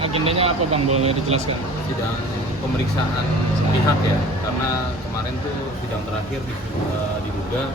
agendanya apa Bang, boleh dijelaskan? Sidang pemeriksaan pihak ya, karena kemarin tuh sidang terakhir diduga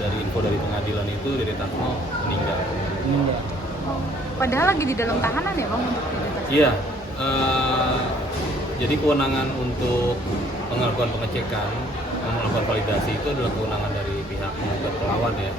dari info dari pengadilan itu Dede Tasno meninggal. Padahal lagi di dalam tahanan ya Bang untuk identitas. Iya, jadi kewenangan untuk melakukan pengecekan, melakukan validasi itu adalah kewenangan dari pihak penggugat pelawan ya.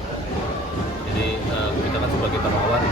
Jadi kita kan sebagai terlawan.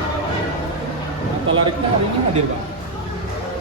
Talariknya hari ini hadir Bang?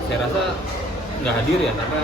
Saya rasa nggak hadir ya, karena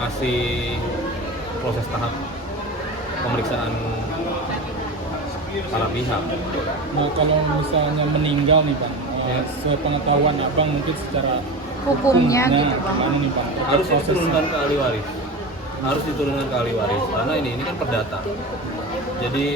masih proses tahap pemeriksaan para pihak. Nah, kalau misalnya meninggal nih Bang, sepengetahuan Abang mungkin secara Hukumnya hukumnya gitu, Bang. gimana nih Bang? Harus Prosesnya. diturunkan ke ahli waris. Harus diturunkan ke ahli waris karena ini kan perdata. Jadi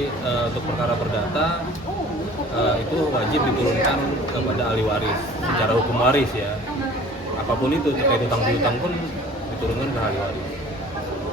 untuk perkara perdata itu wajib diturunkan kepada ahli waris secara hukum waris ya. Apapun itu, terkait hutang piutang pun diturunkan ke ahli waris.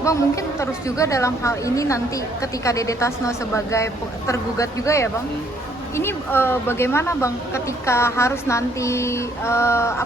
Bang, mungkin terus juga dalam hal ini nanti ketika Dede Tasno sebagai tergugat juga ya Bang. Ini bagaimana Bang ketika harus nanti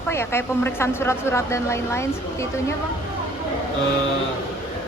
kayak pemeriksaan surat-surat dan lain-lain seperti itunya Bang?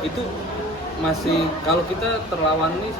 Itu masih, kalau kita terlawan ini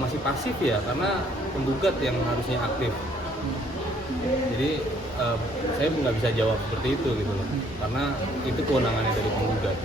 masih pasif ya, karena penggugat yang harusnya aktif. Jadi saya nggak bisa jawab seperti itu gitu loh, karena itu kewenangannya dari penggugat.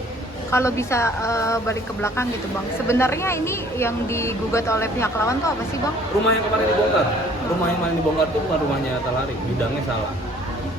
Kalau bisa balik ke belakang gitu Bang, sebenarnya ini yang digugat oleh pihak lawan tuh apa sih Bang? Rumah yang kemarin dibongkar, itu bukan rumahnya Atalarik, bidangnya salah.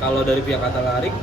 Kalau dari pihak Atalarik,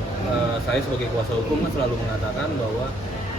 saya sebagai kuasa hukum kan selalu mengatakan bahwa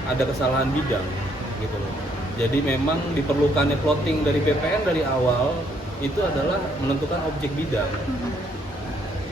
ada kesalahan bidang gitu loh. Jadi memang diperlukannya plotting dari BPN dari awal itu adalah menentukan objek bidang.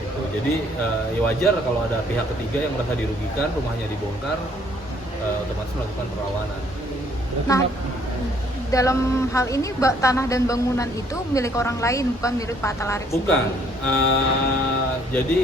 Gitu. Jadi ya wajar kalau ada pihak ketiga yang merasa dirugikan, rumahnya dibongkar, otomatis melakukan perlawanan. Nah, dalam hal ini tanah dan bangunan itu milik orang lain, bukan milik Pak Atalarik sendiri? Bukan. Jadi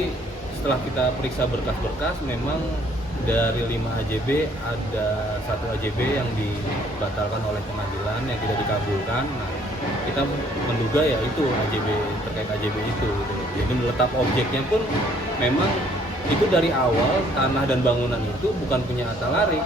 setelah kita periksa berkas-berkas, memang dari 5 AJB ada 1 AJB yang dibatalkan oleh pengadilan, yang tidak dikabulkan. Nah, kita menduga ya itu AJB, terkait AJB itu gitu. Jadi menetap objeknya pun memang itu dari awal tanah dan bangunan itu bukan punya Atalarik.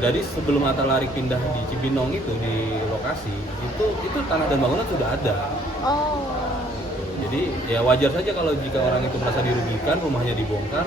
Dari sebelum Atalarik pindah di Cibinong itu di lokasi itu tanah dan bangunan sudah ada. Oh. Jadi ya wajar saja kalau jika orang itu merasa dirugikan, rumahnya dibongkar,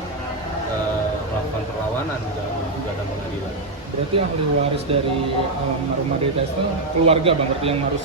melakukan perlawanan dalam gugatan pengadilan. Berarti ahli waris dari almarhum Dede Tasno keluarga Bang, berarti yang harus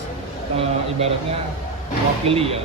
ibaratnya mewakili ya?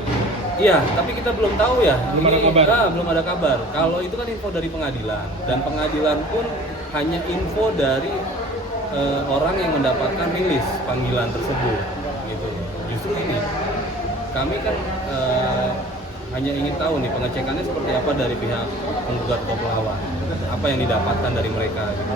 Iya, tapi kita belum tahu ya. Belum ada kabar. Belum ada kabar. Kalau itu kan info dari pengadilan, dan pengadilan pun hanya info dari orang yang mendapatkan rilis panggilan tersebut, gitu. Justru ini kami kan hanya ingin tahu nih pengecekannya seperti apa dari pihak penggugat atau pelawan, apa yang didapatkan dari mereka. Gitu.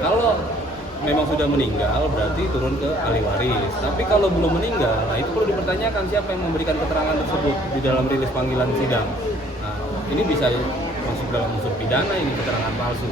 Kalau memang sudah meninggal berarti turun ke ahli waris. Tapi kalau belum meninggal, nah itu perlu dipertanyakan siapa yang memberikan keterangan tersebut di dalam rilis panggilan sidang. Nah, ini bisa masuk dalam unsur pidana, ini keterangan palsu.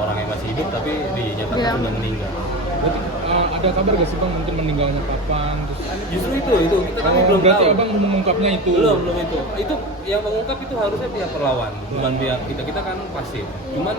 Orang yang masih hidup tapi dinyatakan sudah meninggal. Berarti ada kabar gak sih Bang mungkin meninggalnya kapan? Terus Justru itu kita kami belum berarti tahu. Abang mengungkapnya itu? Belum itu. Itu yang mengungkap itu harusnya pihak perlawan, bukan pihak kita. Kita kan pasif. Cuman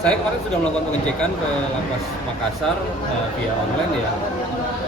saya kemarin sudah melakukan pengecekan ke Lapas Makassar via online ya,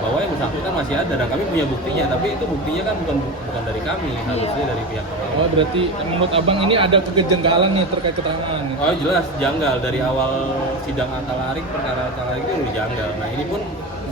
bahwa yang bersangkutan masih ada dan kami punya buktinya, tapi itu buktinya kan bukan dari kami, harusnya dari pihak perlawan. Oh, berarti menurut Abang ini ada kejanggalan nih terkait keterangan? Oh jelas janggal, dari awal sidang Atalarik, perkara Atalarik itu udah janggal. Nah ini pun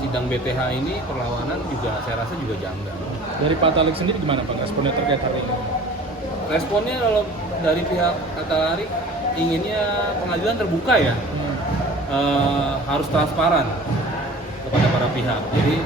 sidang BTH ini perlawanan juga saya rasa juga janggal. Dari Pak Atalarik sendiri gimana Pak responnya terkait hal ini? Responnya kalau dari pihak Atalarik inginnya pengadilan terbuka ya, harus transparan kepada para pihak. Jadi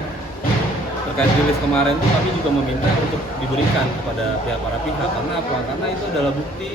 terkait rilis kemarin itu kami juga meminta untuk diberikan kepada pihak para pihak, karena apa? Karena itu adalah bukti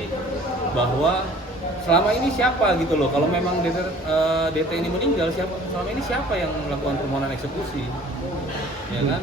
bahwa selama ini siapa gitu loh. Kalau memang DT ini meninggal, selama ini siapa yang melakukan permohonan eksekusi, ya kan?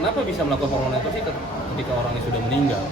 Kenapa bisa melakukan permohonan eksekusi ketika orangnya sudah meninggal?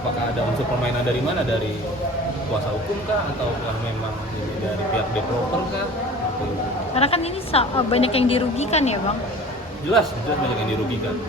Apakah ada unsur permainan dari mana? Dari kuasa hukum kah? Ataukah memang dari pihak developer kah? Karena kan ini banyak yang dirugikan ya Bang? Jelas banyak yang dirugikan.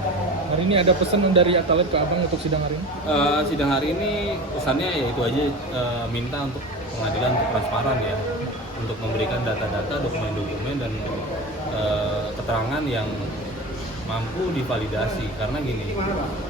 Hari ini ada pesan dari Ataleb ke abang untuk sidang hari ini? Sidang hari ini pesannya ya itu aja, minta untuk pengadilan untuk transparan ya, untuk memberikan data-data, dokumen-dokumen dan keterangan yang mampu divalidasi. Karena gini,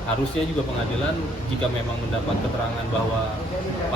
harusnya juga pengadilan jika memang mendapat keterangan bahwa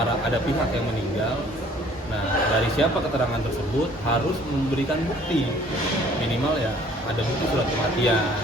ada pihak yang meninggal, nah dari siapa keterangan tersebut harus memberikan bukti, minimal ya ada bukti surat kematian.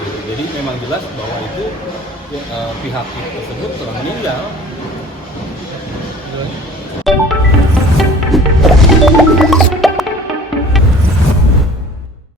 Jadi memang jelas bahwa itu pihak tersebut telah meninggal.